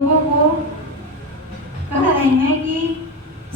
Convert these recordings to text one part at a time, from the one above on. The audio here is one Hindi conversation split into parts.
लोगों को कह रहे हैं कि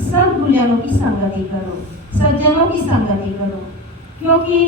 सद्गुरुजनों की संगति करो, सज्जनों की संगति करो, क्योंकि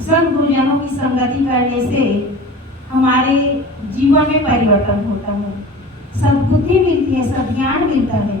सद्गुरुजनों की संगति करने से हमारे जीवन में परिवर्तन होता है, सद्बुद्धि मिलती है, सद्ज्ञान मिलता है,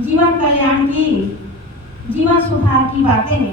जीवन कल्याण की, जीवन सुधार की बातें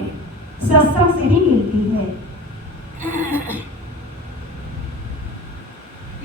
सत्संग से ही मिलती है।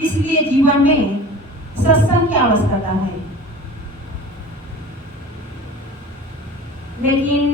इसलिए जीवन में सत्संग की आवश्यकता है। लेकिन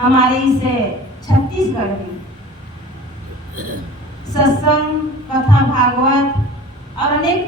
हमारे इस छत्तीसगढ़ में सत्संग, कथा, भागवत और अनेक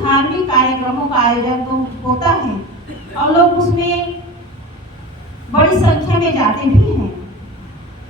धार्मिक कार्यक्रमों का आयोजन तो होता है और लोग उसमें बड़ी संख्या में जाते भी हैं।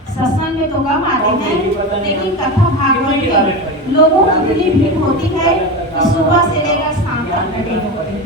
सत्संग में तो कम आते हैं, लेकिन कथा भागवत में लोगों की इतनी भीड़ होती है कि सुबह से लेकर शाम तक लगे रहते हैं,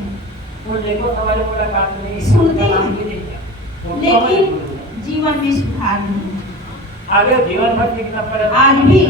सुनते हैं, लेकिन जीवन में सुधार नहीं। आगे जीवन भर सीखना पड़ेगा। आज भी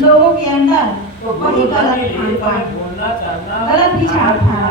लोगों के अंदर वही गलत खान-पान, गलत विचारधारा,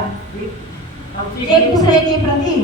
एक दूसरे के प्रति,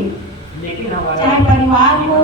चाहे परिवार हो,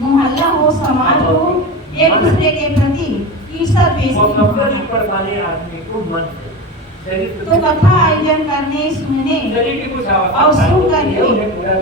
मोहल्ला हो, समाज हो, एक दूसरे के प्रति ईर्ष्या द्वेष। तो कथा आयोजन करने, सुनने और सुन करके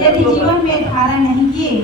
यदि जीवन में धारण नहीं किए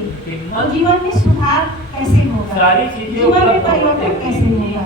तो जीवन में सुधार कैसे होगा, जीवन में परिवर्तन कैसे होगा।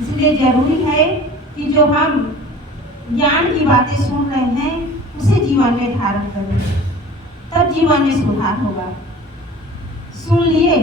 इसलिए जरूरी है कि जो हम ज्ञान की बातें सुन रहे हैं उसे जीवन में धारण करें, तब जीवन में सुधार होगा। सुन लिए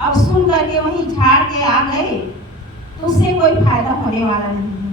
अब सुन करके वहीं झाड़ के आ गए तो उससे कोई फायदा होने वाला नहीं है।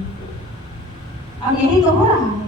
अब यही तो हो रहा है,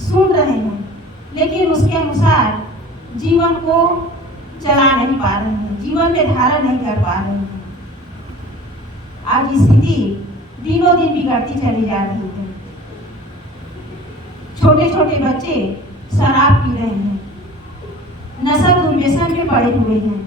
सुन रहे हैं लेकिन उसके अनुसार जीवन को चला नहीं पा रहे हैं, जीवन में धारण नहीं कर पा रहे हैं। आज स्थिति दिनों दिन बिगड़ती चली जा रही है। छोटे छोटे बच्चे शराब पी रहे हैं, नशा दुर्व्यसन में पड़े हुए हैं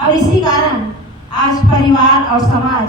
और इसी कारण आज परिवार और समाज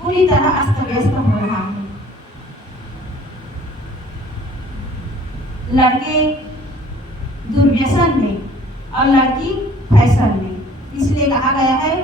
पूरी तरह अस्त व्यस्त हो रहा है। लड़के दुर्व्यसन में और लड़की फैशन में। इसलिए कहा गया है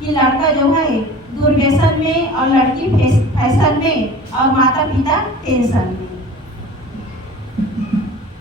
कि लड़का जो है दुर्व्यसन में और लड़की फैशन में और माता पिता टेंशन में।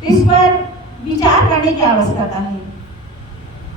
इस पर विचार करने की आवश्यकता है।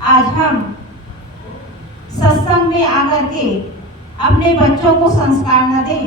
आज हम सत्संग में आकर के अपने बच्चों को संस्कार न दें,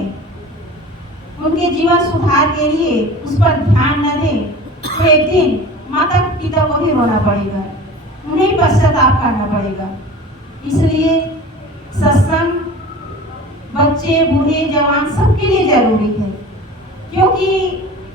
उनके जीवन सुधार के लिए उस पर ध्यान न दें, तो एक दिन माता पिता को ही रोना पड़ेगा, उन्हें पश्चाताप करना पड़ेगा। इसलिए सत्संग बच्चे, बूढ़े, जवान सबके लिए जरूरी है, क्योंकि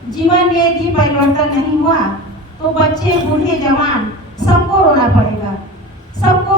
जीवन में यदि परिवर्तन नहीं हुआ तो बच्चे, बूढ़े, जवान सबको रोना पड़ेगा, सबको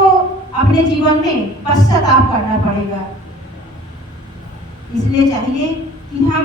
अपने जीवन में पश्चाताप करना पड़ेगा। इसलिए चाहिए कि हम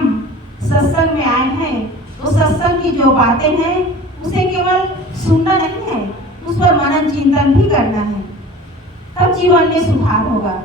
सत्संग में आए हैं तो सत्संग की जो बातें हैं उसे केवल सुनना नहीं है, उस पर मनन चिंतन भी करना है, तब जीवन में सुधार होगा।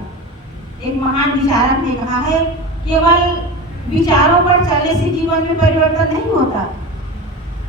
एक महान विचारक ने कहा है, केवल विचारों पर चलने से जीवन में परिवर्तन नहीं होता,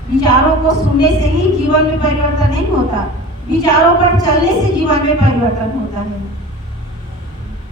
विचारों को सुनने से ही जीवन में परिवर्तन नहीं होता, विचारों पर चलने से जीवन में परिवर्तन होता है।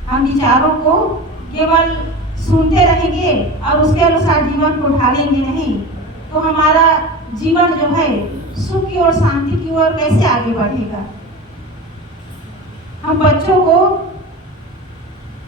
हम विचारों को केवल सुनते रहेंगे और उसके अनुसार जीवन को ढालेंगे नहीं तो हमारा जीवन जो है सुख की और शांति की ओर कैसे आगे बढ़ेगा। हम बच्चों को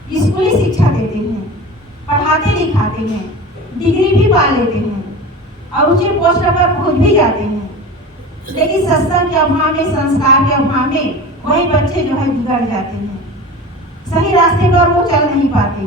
स्कूली शिक्षा देते हैं, पढ़ाते लिखाते हैं, डिग्री भी पा लेते हैं और ऊंचे पोस्ट पर पहुंच भी जाते हैं, लेकिन सत्संग के अभाव में, संस्कार के अभाव में वही बच्चे जो है बिगड़ जाते हैं, सही रास्ते पर वो चल नहीं पाते,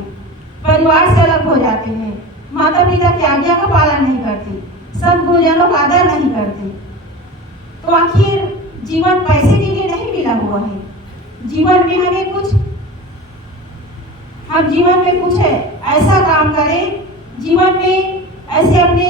परिवार से अलग हो जाते हैं, माता पिता की आज्ञा का पालन नहीं करते, सद्गुरुजनों का आदर नहीं करते। तो आखिर जीवन पैसे के लिए नहीं मिला हुआ है, जीवन में हमें कुछ, हम जीवन में कुछ है ऐसा काम करें, जीवन में ऐसे अपने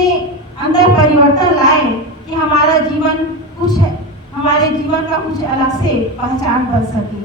अंदर परिवर्तन लाए कि हमारा जीवन कुछ है, हमारे जीवन का कुछ अलग से पहचान बन सके।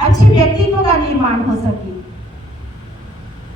अच्छे व्यक्तित्व का निर्माण हो सके।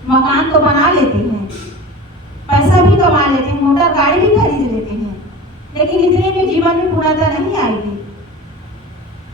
मकान तो बना लेते हैं, पैसा भी कमा लेते हैं, मोटर गाड़ी भी खरीद लेते हैं, लेकिन इतने में जीवन में पूर्णता नहीं आएगी।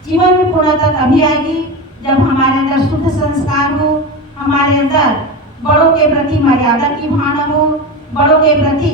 जीवन में पूर्णता तभी आएगी जब हमारे अंदर शुद्ध संस्कार हो, हमारे अंदर बड़ों के प्रति मर्यादा की भावना हो, बड़ों के प्रति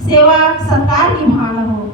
सेवा सत्कार की भावना हो,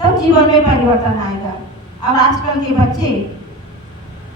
तब जीवन में परिवर्तन आएगा। और आजकल के बच्चे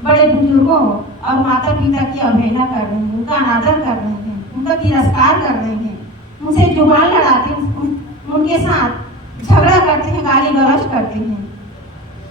बड़े बुजुर्गों और माता पिता की अवहेलना कर रहे हैं, उनका अनादर कर रहे हैं, उनका तिरस्कार कर रहे हैं, उनसे जुबान लड़ाते हैं, उनके साथ झगड़ा करते हैं, गाली गलौज करते हैं।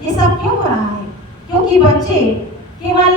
ये सब क्यों हो रहा है? क्योंकि बच्चे केवल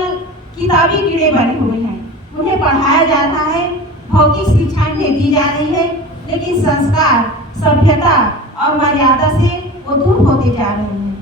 किताबी कीड़े बने हुए हैं। उन्हें पढ़ाया जाता है, भौतिक शिक्षाएं दी जा रही है, लेकिन संस्कार, सभ्यता और मर्यादा से वो दूर होते जा रहे हैं।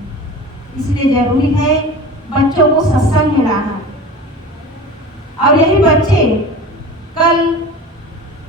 इसलिए जरूरी है बच्चों को सत्संग में लाना, और यही बच्चे कल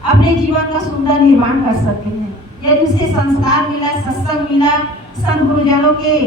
अपने जीवन का सुंदर निर्माण कर सकते हैं। यदि उसे संस्कार मिला, सत्संग मिला, संत गुरुजनों के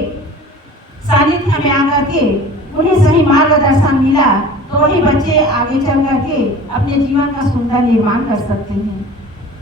सानिध्य में आकर के उन्हें सही मार्गदर्शन मिला, तो वही बच्चे आगे चल करके अपने जीवन का सुंदर निर्माण कर सकते हैं।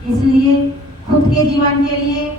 इसलिए खुद के जीवन के लिए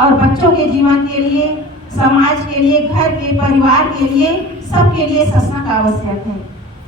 और बच्चों के जीवन के लिए, समाज के लिए, घर के परिवार के लिए, सबके लिए सत्संग आवश्यक है,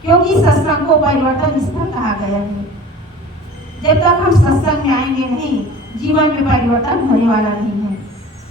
क्योंकि सत्संग को परिवर्तन स्थल कहा गया है। जब तक हम सत्संग में आएंगे नहीं, जीवन में परिवर्तन होने वाला नहीं है।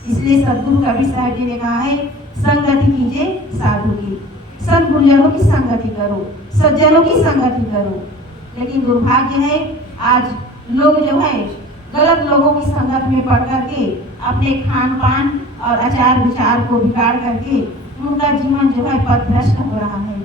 इसलिए सदगुरु कबीर साहब जी ने कहा है, संगति कीजिए साधु की, संत गुरुजनों की संगति करो, सज्जनों की संगति करो। लेकिन दुर्भाग्य है आज लोग जो है गलत लोगों की संगत में पड़ करके अपने खान पान और आचार विचार को बिगाड़ करके उनका जीवन जो है पथभ्रष्ट हो रहा है।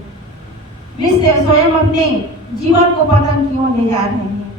वे स्वयं अपने जीवन को पतन की ओर ले जा रहे हैं।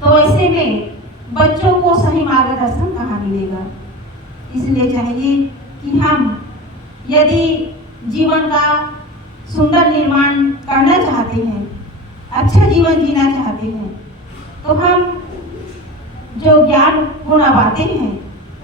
तो ऐसे में बच्चों को सही मार्गदर्शन कहाँ मिलेगा? इसलिए चाहिए कि हम यदि जीवन का सुंदर निर्माण करना चाहते हैं, अच्छा जीवन जीना चाहते हैं, तो हम जो ज्ञान पूर्ण बातें हैं,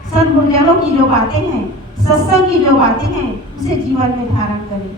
संत गुरुजनों की जो बातें हैं, सत्संग की जो बातें हैं, उसे जीवन में धारण करें,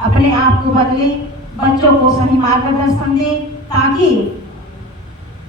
अपने आप को बदले, बच्चों को सही मार्गदर्शन दें, ताकि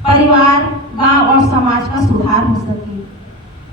परिवार, गांव और समाज का सुधार हो सके।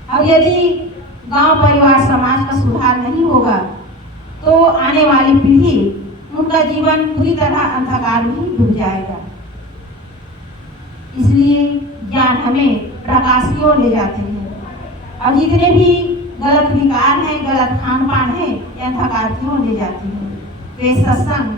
अब यदि गांव, परिवार, समाज का सुधार नहीं होगा तो आने वाली पीढ़ी, उनका जीवन पूरी तरह अंधकार में डूब जाएगा। इसलिए ज्ञान हमें प्रकाश की ओर ले जाते हैं। अब जितने भी गलत विकार हैं, गलत खान पान है, ये अंधकार की ओर ले जाती है। तो ये सत्संग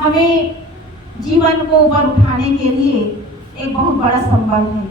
हमें जीवन को ऊपर उठाने के लिए एक बहुत बड़ा संबल है।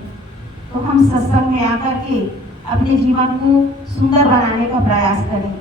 तो हम सत्संग में आकर के अपने जीवन को सुंदर बनाने का प्रयास करें।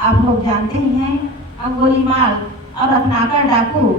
आप लोग जानते ही हैं, अंगुलीमाल और रत्नाकर डाकू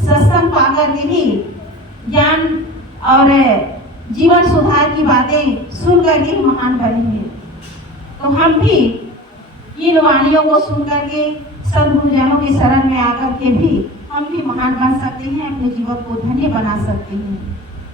सत्संग पाकर के ही ज्ञान और जीवन सुधार की बातें सुन करके महान बने हैं। तो हम भी इन वाणियों को सुन करके संत गुरुजनों के शरण में आकर के भी हम भी महान बन सकते हैं, अपने जीवन को धन्य बना सकते हैं।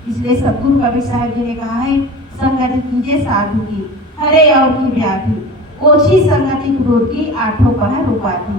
इसलिए सदगुरु कबीर साहब जी ने कहा है, संगति कीजिए साधु की, हरे और की व्याधि, ओछी संगति क्रूर की, आठों पहर उपाधि।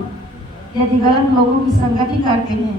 यदि गलत लोगों की संगति करते हैं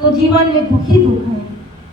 तो जीवन में दुख ही दुख है।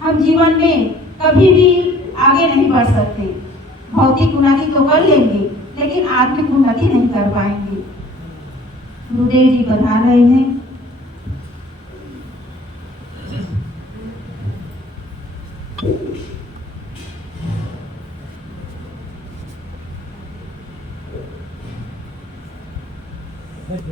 हम जीवन में कभी भी आगे नहीं बढ़ सकते। भौतिक उन्नति तो कर लेंगे, लेकिन आत्मिक उन्नति नहीं कर पाएंगे। गुरुदेव जी बता रहे हैं,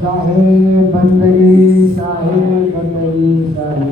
साहे बंदगी, साहे बंदगी, साहे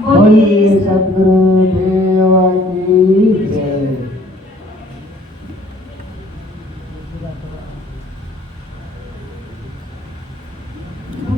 बोलिए सदगुरु देव की जय।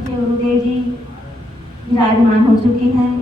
गुरुदेव जी विराजमान हो चुके हैं।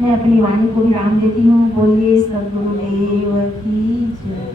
मैं अपनी वाणी को विराम देती हूँ। बोलिए सदगुरुदेव की जय।